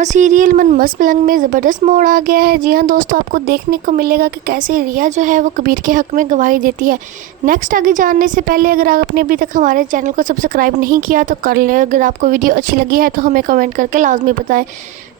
Drama serial मन मस्त मलंग में ज़बरदस्त मोड़ आ गया है। जी हाँ दोस्तों, आपको देखने को मिलेगा कि कैसे रिया जो है वो कबीर के हक़ में गवाही देती है। नेक्स्ट आगे जानने से पहले अगर आपने अभी तक हमारे चैनल को सब्सक्राइब नहीं किया तो कर लें। अगर आपको वीडियो अच्छी लगी है तो हमें कमेंट करके लाजमी बताएं।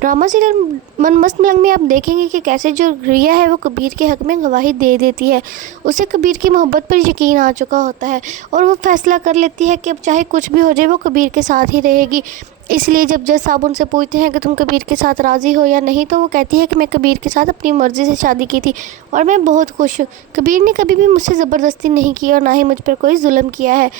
ड्रामा सीरियल मन मस्त मलंग में आप देखेंगे कि कैसे जो रिया है वो कबीर के हक़ में गवाही दे देती है। उसे कबीर की मोहब्बत पर यकीन आ चुका होता है और वो फैसला कर लेती है कि अब चाहे कुछ भी हो जाए वो कबीर के साथ ही रहेगी। इसलिए जब जज साहब उनसे पूछते हैं कि तुम कबीर के साथ राज़ी हो या नहीं, तो वो कहती है कि मैं कबीर के साथ अपनी मर्ज़ी से शादी की थी और मैं बहुत खुश हूँ। कबीर ने कभी भी मुझसे ज़बरदस्ती नहीं की और ना ही मुझ पर कोई जुल्म किया है।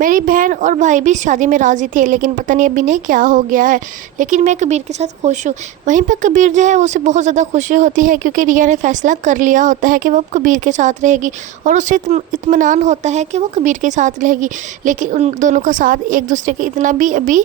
मेरी बहन और भाई भी शादी में राज़ी थे, लेकिन पता नहीं अभी नहीं क्या हो गया है, लेकिन मैं कबीर के साथ खुश हूँ। वहीं पर कबीर जो है उसे बहुत ज़्यादा खुशी होती है क्योंकि रिया ने फ़ैसला कर लिया होता है कि वो कबीर के साथ रहेगी और उसे इत्मीनान होता है कि वो कबीर के साथ रहेगी। लेकिन उन दोनों का साथ एक दूसरे के इतना भी अभी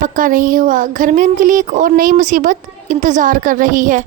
पक्का नहीं हुआ। घर में उनके लिए एक और नई मुसीबत इंतज़ार कर रही है।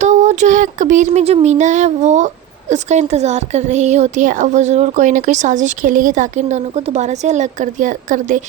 तो वो जो है कबीर में जो मीना है वो उसका इंतज़ार कर रही होती है। अब वो ज़रूर कोई ना कोई साजिश खेलेगी ताकि इन दोनों को दोबारा से अलग कर दे।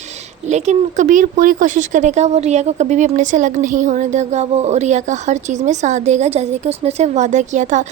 लेकिन कबीर पूरी कोशिश करेगा, वो रिया को कभी भी अपने से अलग नहीं होने देगा। वो रिया का हर चीज़ में साथ देगा, जैसे कि उसने उसे वादा किया था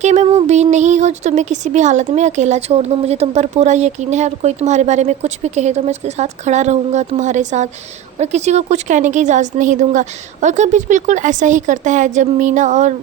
कि मैं मुबीन नहीं हूँ जो तुम्हें किसी भी हालत में अकेला छोड़ दूँ। मुझे तुम पर पूरा यकीन है और कोई तुम्हारे बारे में कुछ भी कहे तो मैं उसके साथ खड़ा रहूँगा तुम्हारे साथ, और किसी को कुछ कहने की इजाज़त नहीं दूँगा। और कबीर बिल्कुल ऐसा ही करता है। जब मीना और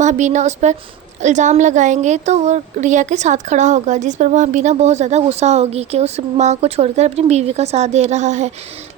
महाबीना उस पर इल्ज़ाम लगाएंगे तो वो रिया के साथ खड़ा होगा, जिस पर महाबीना बहुत ज़्यादा गुस्सा होगी कि उस माँ को छोड़कर अपनी बीवी का साथ दे रहा है।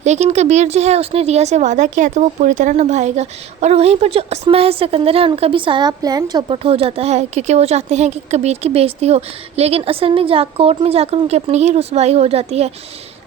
लेकिन कबीर जो है उसने रिया से वादा किया है तो वो पूरी तरह निभाएगा। और वहीं पर जो अस्मा है, सिकंदर है, उनका भी सारा प्लान चौपट हो जाता है क्योंकि वो चाहते हैं कि कबीर की बेइज्जती हो, लेकिन असल में कोर्ट में जाकर उनकी अपनी ही रुसवाई हो जाती है।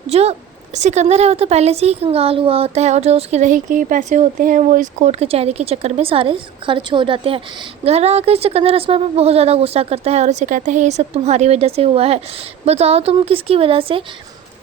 जो सिकंदर है वो तो पहले से ही कंगाल हुआ होता है और जो उसकी रही के पैसे होते हैं वो इस कोर्ट कचहरी के चक्कर में सारे खर्च हो जाते हैं। घर आकर सिकंदर अस्मा पर बहुत ज़्यादा गुस्सा करता है और उसे कहता है ये सब तुम्हारी वजह से हुआ है, बताओ तुम किसकी वजह से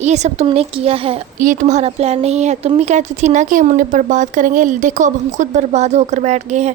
ये सब तुमने किया है, ये तुम्हारा प्लान नहीं है। तुम भी कहती थी ना कि हम उन्हें बर्बाद करेंगे, देखो अब हम खुद बर्बाद होकर बैठ गए हैं।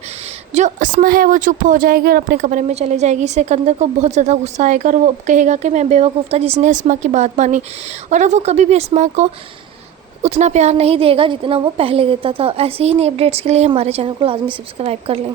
जो अस्मा है वो चुप हो जाएगी और अपने कमरे में चले जाएगी। सिकंदर को बहुत ज़्यादा गुस्सा आएगा और वो कहेगा कि मैं बेवकूफ़ था जिसने अस्मा की बात मानी, और अब वो कभी भी अस्मा को उतना प्यार नहीं देगा जितना वो पहले देता था। ऐसे ही नई अपडेट्स के लिए हमारे चैनल को लाजमी सब्सक्राइब कर लें।